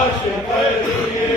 कैलाश करिए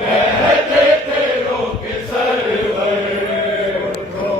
कहते थे लोग सरवर उठो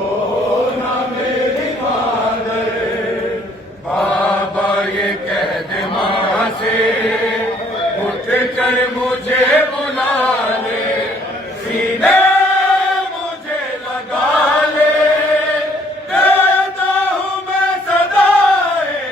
ना मेरी मादर। बाबा ये कह दे माँ से उठ कर मुझे बुला ले सीने मुझे लगा ले देता हूँ मैं सदाएं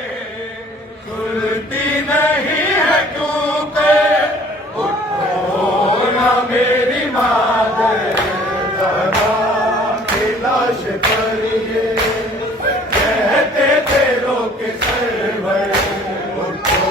सुनती नहीं है क्यों कर उठो ना मेरी मादर। दादा कैलाश करिए कहते थे लोग सरवर उठो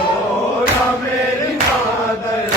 ना मेरी मादर।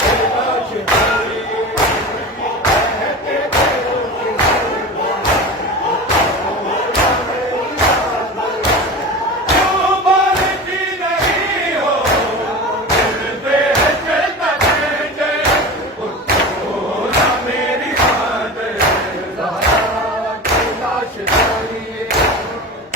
कैलाश करिए कहते थे लोग क्यों बोलती नहीं हो दिल पे चलता चले उठो ना मेरी मादर। कैलाश करिए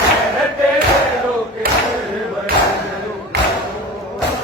कहते थे लोग सरवर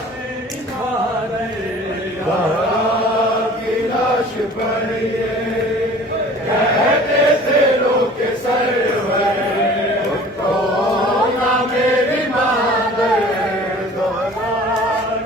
मेरी मादर। कैलाश करिए कहते थे लोग सरवर उठो ना मेरी मादर।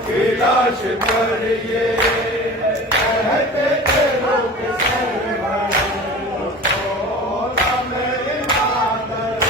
कैलाश करिए कहते थे लोग सरवर उठो ना मेरी मादर।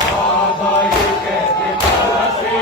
बाबा ये कहते माँ से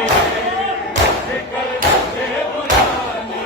निकल मुझे बुला ले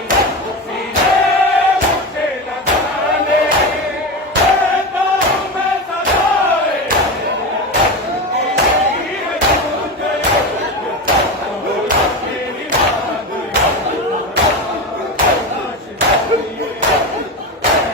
सीने मुझे लगा ले देता हूँ मैं सदाएं मेरी मादर।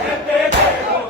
कहते थे लोग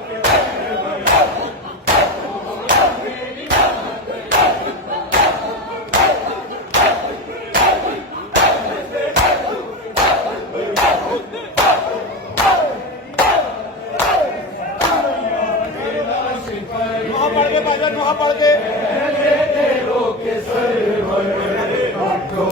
पढ़ के भाईजान वहां पढ़ के लोग सरवर उठो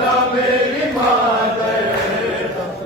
ना मेरी मादर।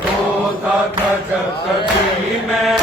रोता था जब कभी मैं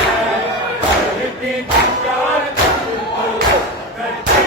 करती थी प्यार तुमको करती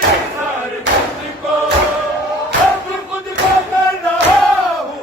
थी सार खुद को अब खुद को कर रहा हूँ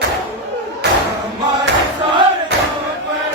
हमारी सार तुम पर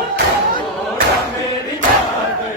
उठो ना मेरी मादर।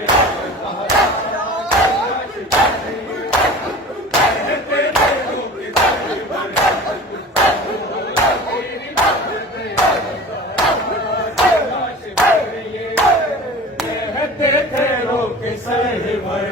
कहते थे लोग सरवर कहते थे लोग सरवर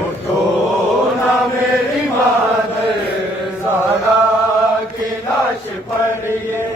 उठो ना मेरी मादर। सारा कैलाश पर ये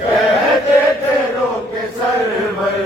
कहते थे लोग सरवर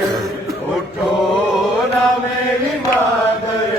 उठो ना मेरी मादर।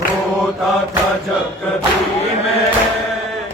रोता था जब कभी मैं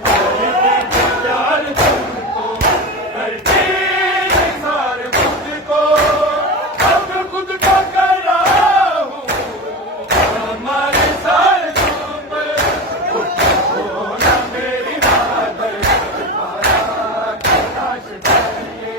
करती थी प्यार तुमको करती थी सार खुद को अब खुद को कर रहा हूँ हमारे सार तुम पर उठो ना मेरी मादर। कैलाश करिए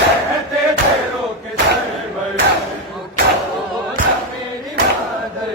कहते थे लोग सरवर उठो ना मेरी मादर।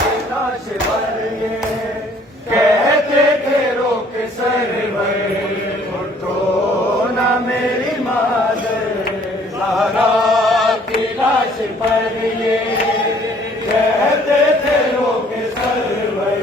कैलाश करिए कहते थे लोग सरवर उठो ना मेरी मादर। सारा कैलाश पर ये कहते थे लोग सरवर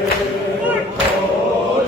उठो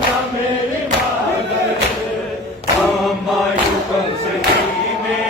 ना मेरी मादर। हमायूं कंस जी में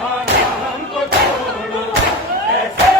हारा हमको छोड़ो ऐसे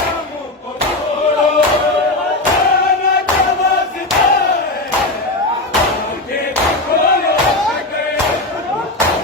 नामों को छोड़ो आना क्या वास्ता है आंखें भी खोलो गए उठो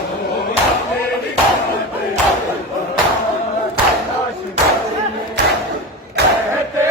ना मेरी मादर। कैलाश करिए कहते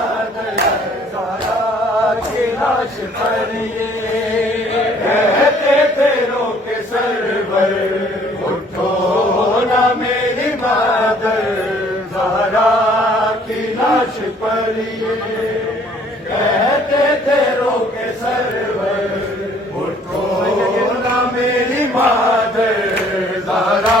ज़हरा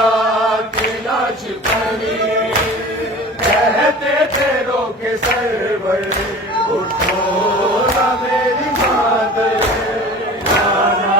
की लाश पड़ी कहते थे रोके सरवर उठो ना मेरी मादर नाना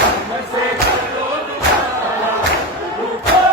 हमसे करो दुआरा उठो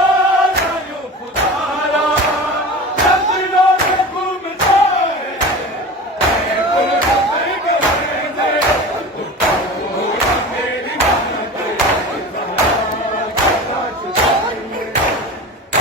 ना यूं खुदारा नजरों से घूम जाए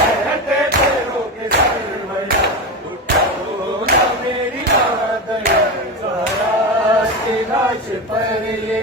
कहते थे रोके सरवर उठो ना मेरी मादर ज़हरा की लाश पर ये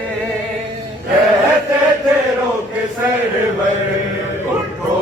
कहते थे रोके सरवर उठो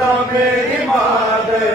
ना मेरी मादर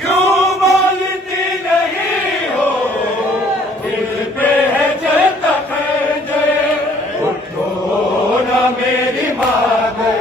क्यों बोलती नहीं हो दिल पे है जलता खंजर उठो ना मेरी मादर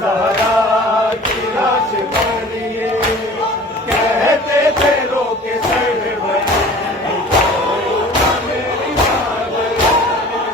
ज़हरा की लाश पर ये कहते थे रोके सरवर उठो ना मेरी मादर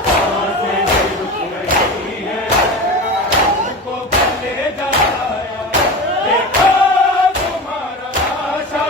सांसें रुक रही है हमको ले जाया देखो तुम्हारा आशा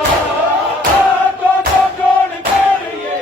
हाथों को जोड़ कर ये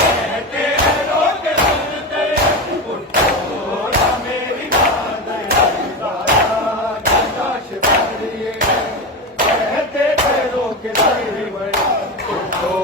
कहते हैं रोके सुनते उठो ना मेरी मादर ज़हरा की लाश पर ये कहते थे रोके सरवर उठो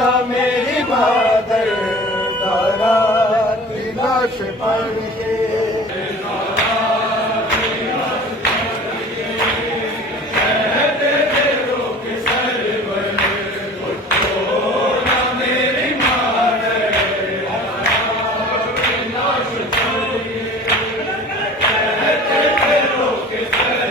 ना मेरी मादर ज़हरा की लाश पर ये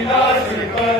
लाश पर